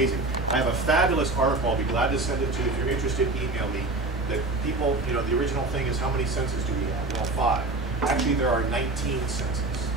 Amazing. I have a fabulous article. I'll be glad to send it to you. If you're interested, email me. That people, you know, the original thing is how many senses do we have? Well, 5. Actually, there are 19 senses.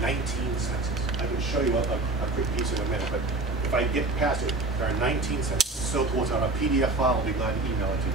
19 senses. I can show you a quick piece in a minute, but if I get past it, there are 19 senses. So cool. It's on a PDF file. I'll be glad to email it to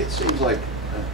you. It seems like,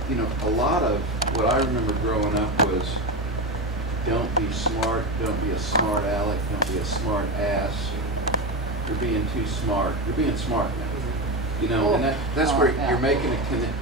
you know, a lot of what I remember growing up was don't be smart, don't be a smart aleck, don't be a smart ass. You're being too smart. You're being smart now. You know, and that's where you're making a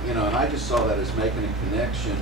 you know, and I just saw that as making a connection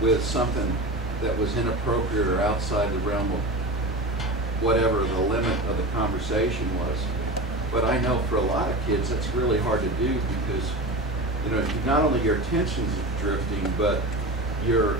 with something that was inappropriate or outside the realm of whatever the limit of the conversation was. But I know for a lot of kids that's really hard to do because, you know, not only your attention's drifting, but your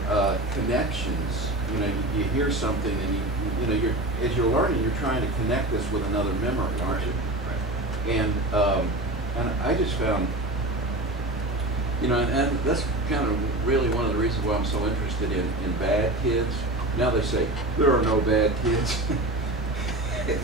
connections. You know, you hear something and you know, as you're learning, you're trying to connect this with another memory, aren't you? And I just found, you know, and that's kind of really one of the reasons why I'm so interested in bad kids. Now they say there are no bad kids,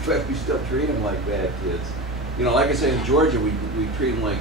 but we still treat them like bad kids. You know, like I say, in Georgia, we treat them like,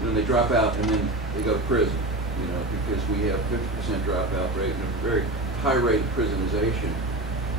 you know, they drop out and then they go to prison. You know, because we have 50% dropout rate and a very high rate of prisonization.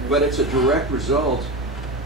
But it's a direct result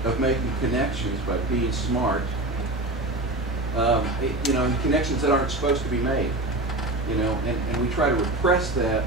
of making connections by being smart. You know, and connections that aren't supposed to be made. You know, and we try to repress that,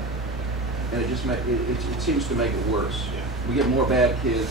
and it just it seems to make it worse. Yeah. We get more bad kids.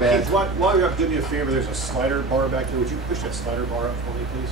Bad. Keith, while you're up, do me a favor. There's a slider bar back there. Would you push that slider bar up for me, please?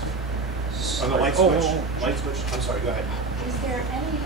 On the light switch. Light switch. I'm sorry. Go ahead. Is there any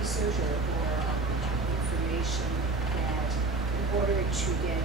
research or information that in order to get a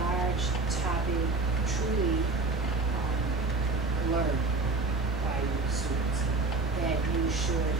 large topic truly learned by your students, that you should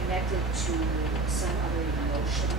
connect it to some other emotion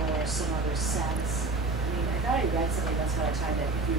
or some other sense? I mean, I thought I read something once upon a time that if you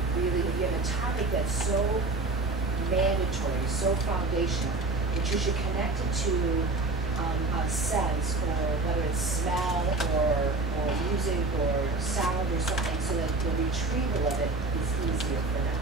have a topic that's so mandatory, so foundational, that you should connect it to a sense, or whether it's smell or music or sound or something, so that the retrieval of it is easier for them.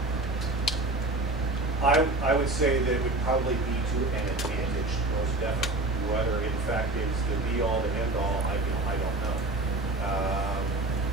I would say that it would probably be to an advantage, most definitely. Whether in fact it's the be all, the end all, I don't know.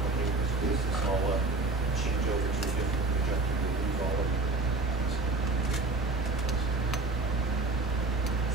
Okay, this all change over to a different projector to lose all of it.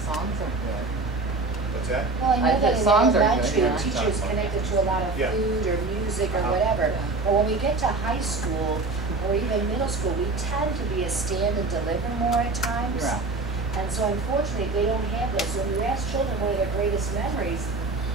Songs are good. What's that? Well, I know that in songs are elementary, good, yeah. teachers connect it to a lot of food or music or whatever. But when we get to high school or even middle school, we tend to be a stand and deliver more at times. Yeah. And so unfortunately, they don't have this. When you ask children what are their greatest memories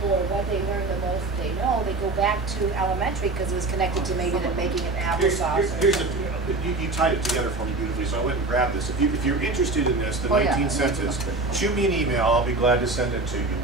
or what they learn the most they know, they go back to elementary because it was connected to maybe them making an applesauce. You tied it together for me beautifully, so I went and grabbed this. If you're interested in this, the 19 senses, shoot me an email. I'll be glad to send it to you.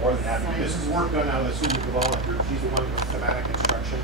More than happy. This is work done out of the Susan Cavallo group. She's the one with thematic instruction.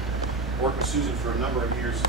Worked with Susan for a number of years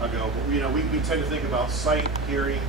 ago. But you know, we tend to think about sight, hearing,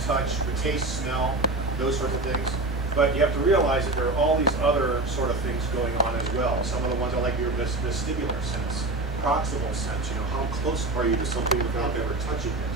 touch, taste, smell, those sorts of things. But you have to realize that there are all these other sort of things going on as well. Some of the ones I like your vestibular sense, proximal sense. You know, how close are you to something without ever touching it?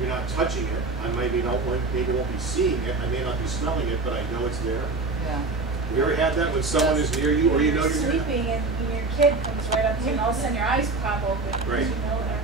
You're not touching it. I maybe won't be seeing it. I may not be smelling it, but I know it's there. Yeah. Have you ever had that when someone is near you, or you know you're sleeping and your kid comes right up to you, and all of a sudden your eyes pop open. Right. You know that.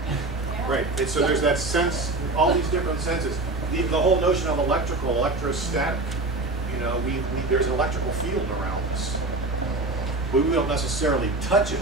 Yeah. Right. And so there's that sense, all these different senses. The whole notion of electrostatic. You know, there's an electrical field around us. We don't necessarily touch it,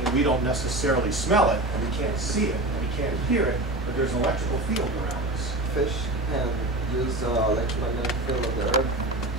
and we don't necessarily smell it, and we can't see it, and we can't hear it, but there's an electrical field around us. Fish can use the electromagnetic field of the earth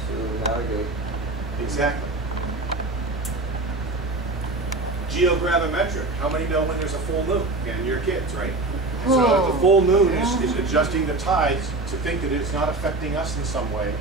to navigate. Exactly. Geogravimetric. How many know when there's a full moon? And your kids, right? And so if the full moon is adjusting the tides to think that it's not affecting us in some way.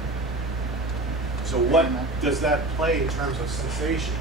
So what does that play in terms of sensation?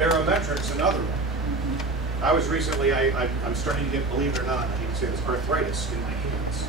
Barometric's another one. I was recently, I'm starting to get, believe it or not, I hate to say this, arthritis in my hands.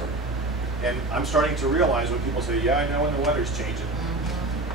And I'm starting to realize when people say, yeah, I know when the weather's changing.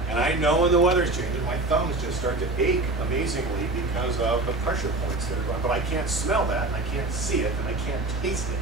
And I know when the weather's changing, my thumbs just start to ache amazingly because of the pressure points that are going. But I can't smell that, and I can't see it, and I can't taste it.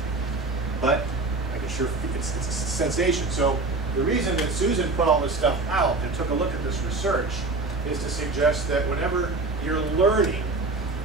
But I can sure, it's a sensation. So the reason that Susan put all this stuff out and took a look at this research is to suggest that whenever you're learning,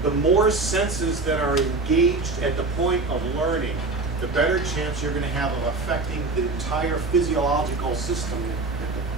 the more senses that are engaged at the point of learning, the better chance you're going to have of affecting the entire physiological system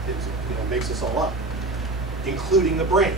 that makes us all up, including the brain.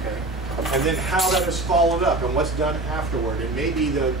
Okay, and then how that is followed up and what's done afterward, and maybe to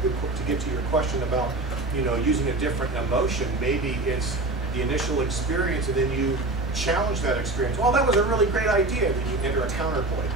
get to your question about using a different emotion, maybe it's the initial experience, and then you challenge that experience. Well, that was a really great idea. Then you enter a counterpoint.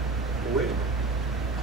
Well, wait a minute.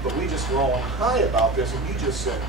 But we just were all high about this, and you just said,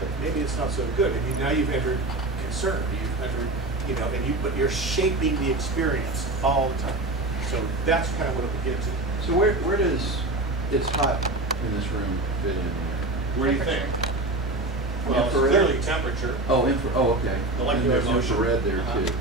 but maybe it's not so good. And now you've entered concern. You've entered, but you're shaping the experience all the time. So that's kind of what it would get to. So where does it's hot in this room fit in here? Where do you think? Well, it's Infrared? clearly temperature. Oh, okay. Molecular And there's motion. infrared there too.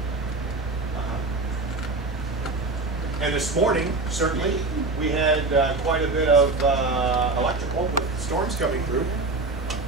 And this morning, certainly, we had quite a bit of electrical with storms coming through.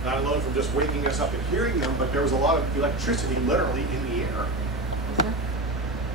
Not alone from just waking us up and hearing them, but there was a lot of electricity literally in the air.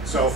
So,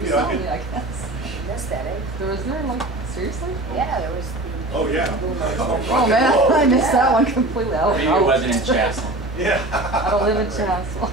Recently, I guess. I missed that, eh? Was there like, seriously? Yeah, there was. oh yeah. Oh man, I missed that one completely. I Maybe don't it know. wasn't in Chancellor. Yeah. I don't live in Chancellor.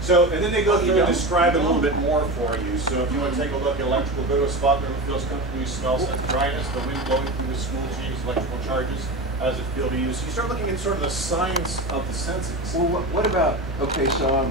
So, and then they go You through and don't? describe it a little bit more for you. So if you want to take a look at electrical, go to a spot where it feels comfortable, you smell sense dryness, the wind blowing through the school changes electrical charges. How does it feel to you? So you start looking at sort of the science of the senses. Well, what about? Okay, so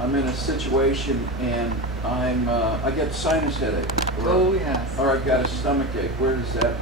I'm in a situation and I get sinus headache. Oh yes. Or I've got a stomach ache. Where is that?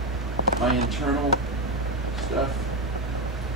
My internal stuff.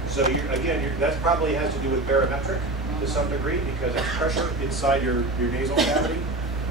So that probably has to do with barometric to some degree because it's pressure inside your nasal cavity.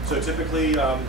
So typically, like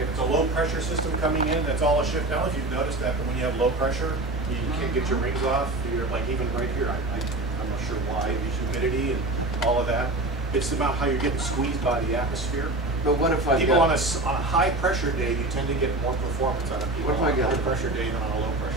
if it's a low pressure system coming in, that's all a shift. Now, if you've noticed that, but when you have low pressure, you can't get your rings off. You're like even right here. I'm not sure why. The humidity and all of that. It's about how you're getting squeezed by the atmosphere. But what if I People got, on a high pressure day, you tend to get more performance out of people What if on I a got- high pressure day than on a low pressure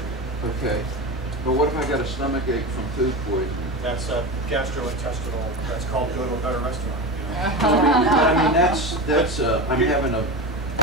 day. Okay, but what if I got a stomach ache from food poisoning? That's a gastrointestinal. That's called go to a better restaurant. But I mean that's I'm having a.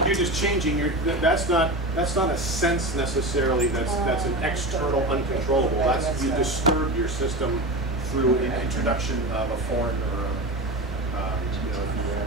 You're just changing your. That's not a sense necessarily. That's an external uncontrollable. That's you disturb your system through an introduction of a foreign or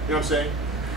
you know what I'm saying.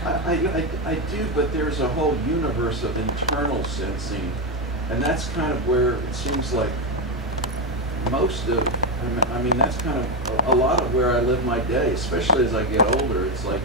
I do, but there's a whole universe of internal sensing, and that's kind of where it seems like most of, I mean that's kind of a lot of where I live my day, especially as I get older. It's like,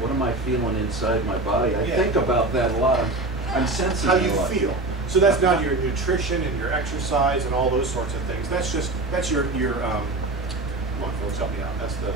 what am I feeling inside my body? I think about that a lot. I'm sensing How a you lot. feel. So that's not your nutrition and your exercise and all those sorts of things. That's your come on folks, help me out. That's the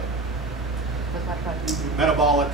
metabolic,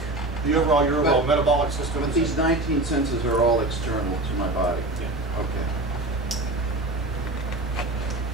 your overall metabolic system. But these 19 senses are all external to my body. Yeah. Okay.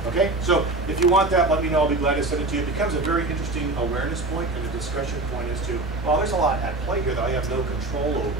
Okay, so if you want that, let me know. I'll be glad to send it to you. It becomes a very interesting awareness point and a discussion point as to, well, there's a lot at play here that I have no control over.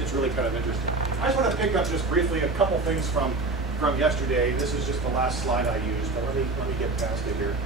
It's really kind of interesting. I just want to pick up just briefly a couple things from yesterday. This is just the last slide I used, but let me get past it here.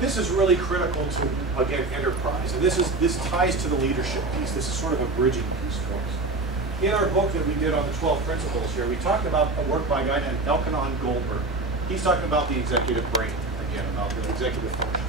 This is really critical to, again, enterprise, and this ties to the leadership piece. This is sort of a bridging piece for us. In our book that we did on the 12 principles here, we talked about a work by a guy named Elkanon Goldberg. He's talking about the executive brain, again, about the executive functions.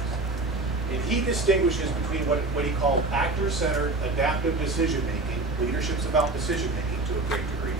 And he distinguishes between what he called actor-centered adaptive decision-making, leadership's about decision-making to a great degree,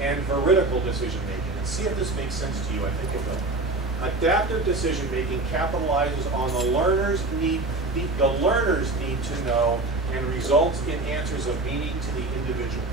and veridical decision-making. And see if this makes sense to you, I think it will. Adaptive decision-making capitalizes on the learner's need to know and results in answers of meaning to the individual.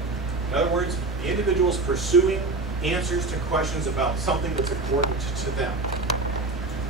In other words, the individual is pursuing answers to questions about something that's important to them.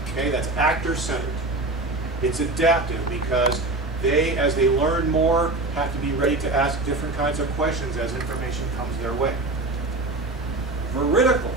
Okay, that's actor-centered. It's adaptive because they, as they learn more, have to be ready to ask different kinds of questions as information comes their way. Veridical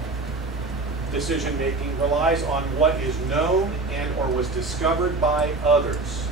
decision-making relies on what is known and or was discovered by others.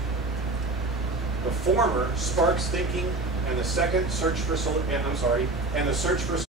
The former sparks thinking and the second search for, and the search for